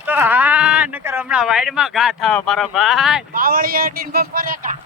તો હા નકર હમણાં વાઈડમાં ઘા થાવ મારો ભાઈ બાવળિયા ટીન બફરે કા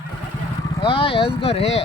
હા અજગર હે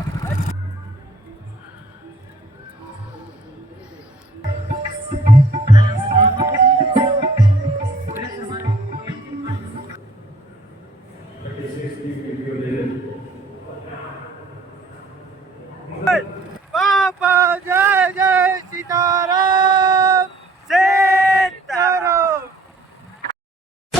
બાપા જય જય સીતારામ સીતારામ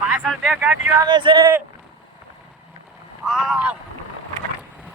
પાછળ બે ગાડીઓ આવે છે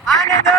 આને દો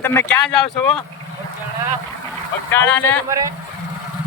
તમે ક્યાં જાવ છો બગદાણા ને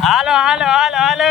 હાલો હાલો હાલો હાલો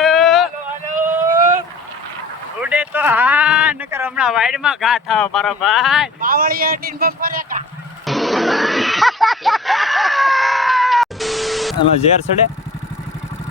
ઉડે તો હા નકર હમણાં વાઈડમાં ઘા થાવ મારો ભાઈ બાવળિયા ટીન બફરે કા આનો ઝેર સડે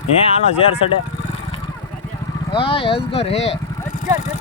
હે આનો ઝેર સડે હા અજગર હે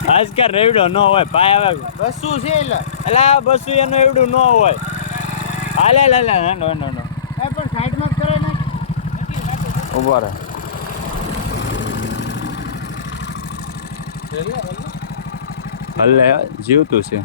આજકાલ રેવડો ન હોય પાય આવે બસું છે એલા બસું એનું એવડું ન હોય હાલે લે લે નો નો નો એ પણ સાઈડમાં કરે ને ઉભો રહે હલે જીવતું છે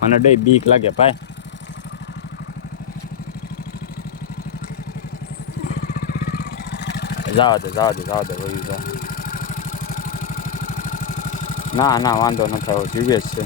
મને ડે બીક લાગે ભાઈ જાવ દે વહી જાવ ના ના વાંધો ન થયો જીવે છે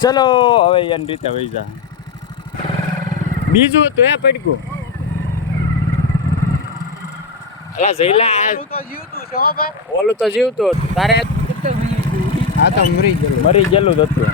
ચલો હવે એની રીતે વહી જા બીજું તો એ પડ્યું અલા જઈલા તો જીવતું છે હો ભાઈ ઓલું તો જીવતું તારે આ તો મરી ગયેલું જ હતું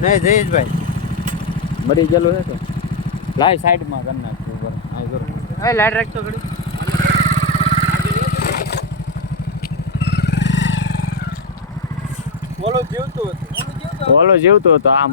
નહીં જયેશભાઈ મરી ગયેલું છે તો લાઈ સાઈડમાં કરી નાખજો બરાબર આ કરો એ લાઈટ રાખતો ઘડી ઓલો જીવતો હતો આમ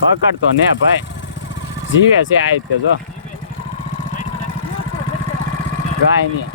પકડતો ને ભાઈ જીવે છે આ રીતે જો ગાય ની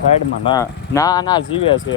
સાઈડમાં ના ના જીવે છે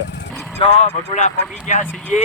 જો ભગુડા પગી ગયા છીએ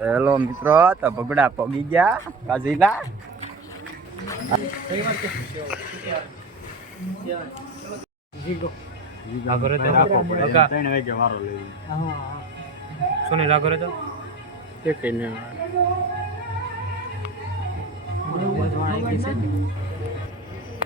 હેલો મિત્રો તો ભગુડા પગી ગયા કાજીલા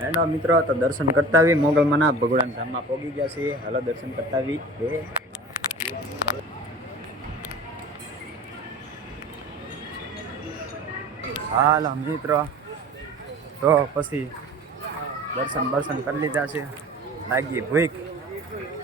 એનો મિત્રો તો દર્શન કરતા આવી મોગલમાના ભગવાન ધામમાં પહોંચી ગયા છે હાલો દર્શન કરતા આવી હાલ મિત્રો તો પછી દર્શન કરી લીધા છે લાગી ભૂખ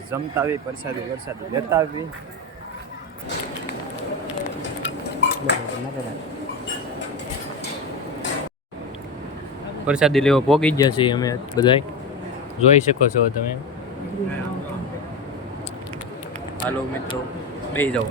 જમતા આવી પ્રસાદી લેતા આવી પ્રસાદી લેવા પહોંચી ગયા છીએ અમે બધાય જોઈ શકો છો તમે હાલો મિત્રો બેસી જાઓ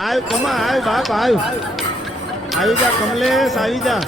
આવ કમા આવ બાપ આવ આવી જા કમલેશ આવી જા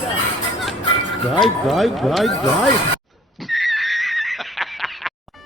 ભાઈ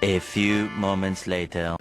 A few moments later.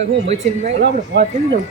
હું મચીન માં આપણે વાત કરી દઉં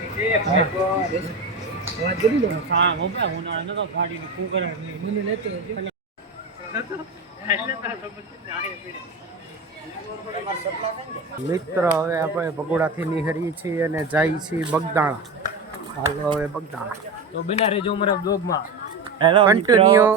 વાત કરી દઉં હા હું તો ગાડી ની કુકર મને લેતો મિત્ર હવે આપણે ભગોડાથી નીકળીએ છીએ અને જઈએ છીએ બગદાણા હાલો હવે બગદાણા તો બના રહેજો અમારા બ્લોગમાં હેલો કન્ટિન્યુ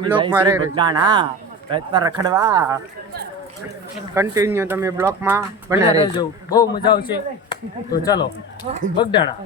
બ્લોગમાં રહે બગદાણા રખડવા કન્ટિન્યુ તમે બ્લોગમાં બના રહેજો બહુ મજા આવશે તો ચાલો બગદાણા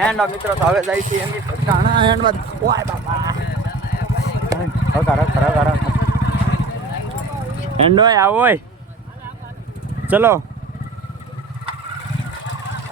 એન્ડ મિત્રો તો હવે જાય છે એમની બગદાણા એન્ડ માં ઓય બાપા હગાર એન્ડ ઓય આવોય ચલો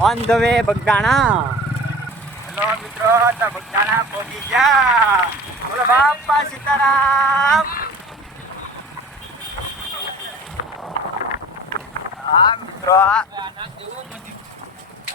on the way Bagdana hello મિત્રો તો બગદાણા પહોંચી ગયા બોલો બાપા સીતારામ હા મિત્રો હા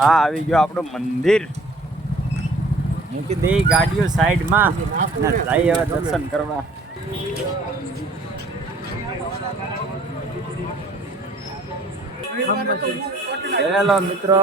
આવી ગયો આપણું મંદિર. મૂકી દે ગાડીઓ સાઈડમાં અને જઈ હવે દર્શન કરવા. હેલો મિત્રો,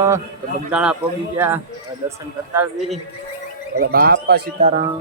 બગદાણા પહોંચી ગયા, દર્શન કરતા આવી. બાપા સીતારામ.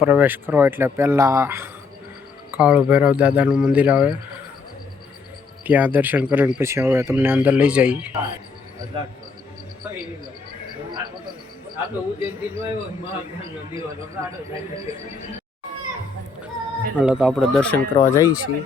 પ્રવેશ કરો એટલે પહેલાં કાળુ ભૈરવ દાદાનું મંદિર આવે, ત્યાં દર્શન કરીને પછી હવે તમને અંદર લઈ જઈ. હાલો તો આપણે દર્શન કરવા જઈએ છીએ.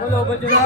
બોલો બજરંગ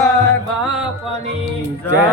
બાપાની જય.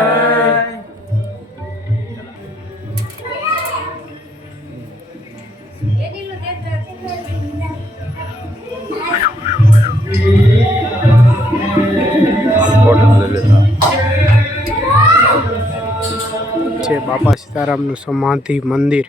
છે બાપા સીતારામનું સમાધિ મંદિર.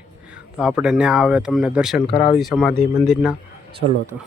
તો આપણે ત્યાં આવે તમને દર્શન કરાવી સમાધિ મંદિરના. ચલો તો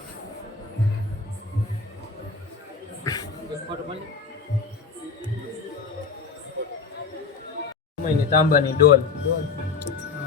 તાંબાની ડોલ,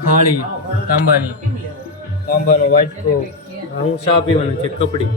થાળી તાંબાની, તાંબાનો વાટકો, હું ચા પીવાનું છે કપડી.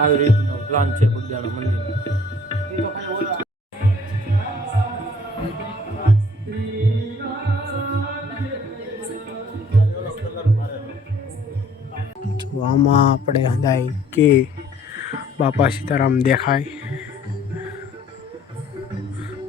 આવી રીતનો પ્લાન છે બગદાણા મંદિર. તો આમાં આપણે હદાય કે બાપા સીતારામ દેખાય.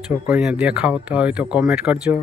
જો કોઈને દેખાવતા હોય તો કોમેન્ટ કરજો.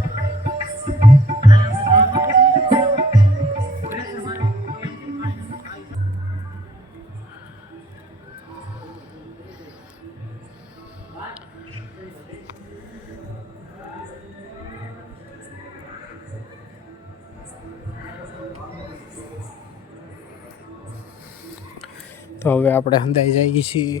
તો હવે આપણે હંધાઈ જઈએ છીએ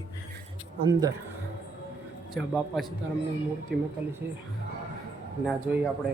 અંદર, જ્યાં બાપા સીતારામની મૂર્તિ મૂકેલી છે. અને આ જોઈએ આપણે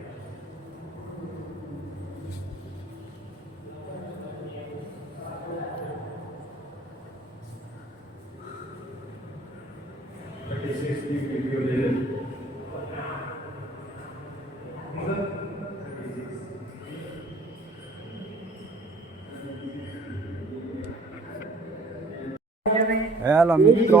હેલો મિત્રો,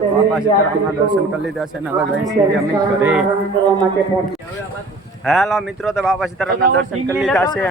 બાપા સીતારામના દર્શન કરી લીધા છે ને હવે જઈશું અમે ઘરે. હેલો મિત્રો, તો બાપા સીતારામના દર્શન કરી લીધા છે,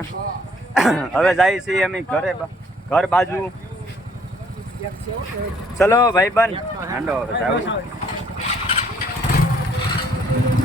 હવે જઈએ છીએ અમે ઘરે, ઘર બાજુ. ચલો ભાઈબંધ હાંડો હવે જાવ.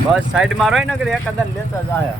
બસ સાઈડમાં રહી ને કે એકાદા લેતા જાય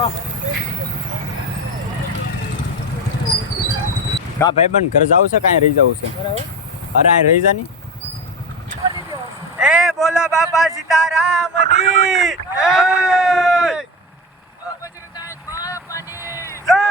હો. કા ભાઈબંધ ઘર જવું છે, કાંઈ રહી જવું છે? અરે અહીં રહી જા ની. એ બોલો બાપા સીતારામની જય.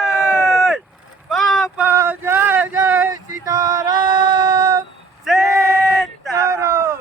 બાપા જય જય સીતારામ સીતારામ.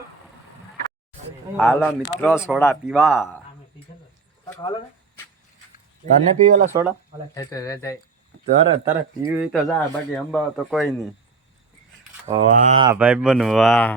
હાલો મિત્રો, સોડા પીવા. તને પીવેલા સોડા? તારે પીવી તો જા, બાકી અંબાવ તો કોઈ નહીં. વાહ ભાઈબંધ વાહ,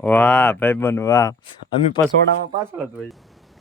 વાહ ભાઈબંધ વાહ. અમે પણ સોડામાં પાછળ જ હોય.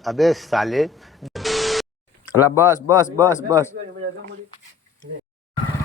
अबे साले બસ બસ બસ બસ.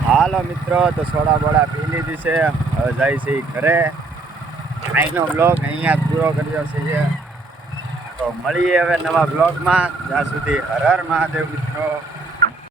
હાલો મિત્રો, તો સોડા બોડા પી લીધી છે, હવે જાય છે ઘરે. અહીંનો બ્લોગ અહીંયા પૂરો કર્યો છે. તો મળીએ હવે નવા બ્લોગમાં. ત્યાં સુધી હર હર મહાદેવ મિત્રો.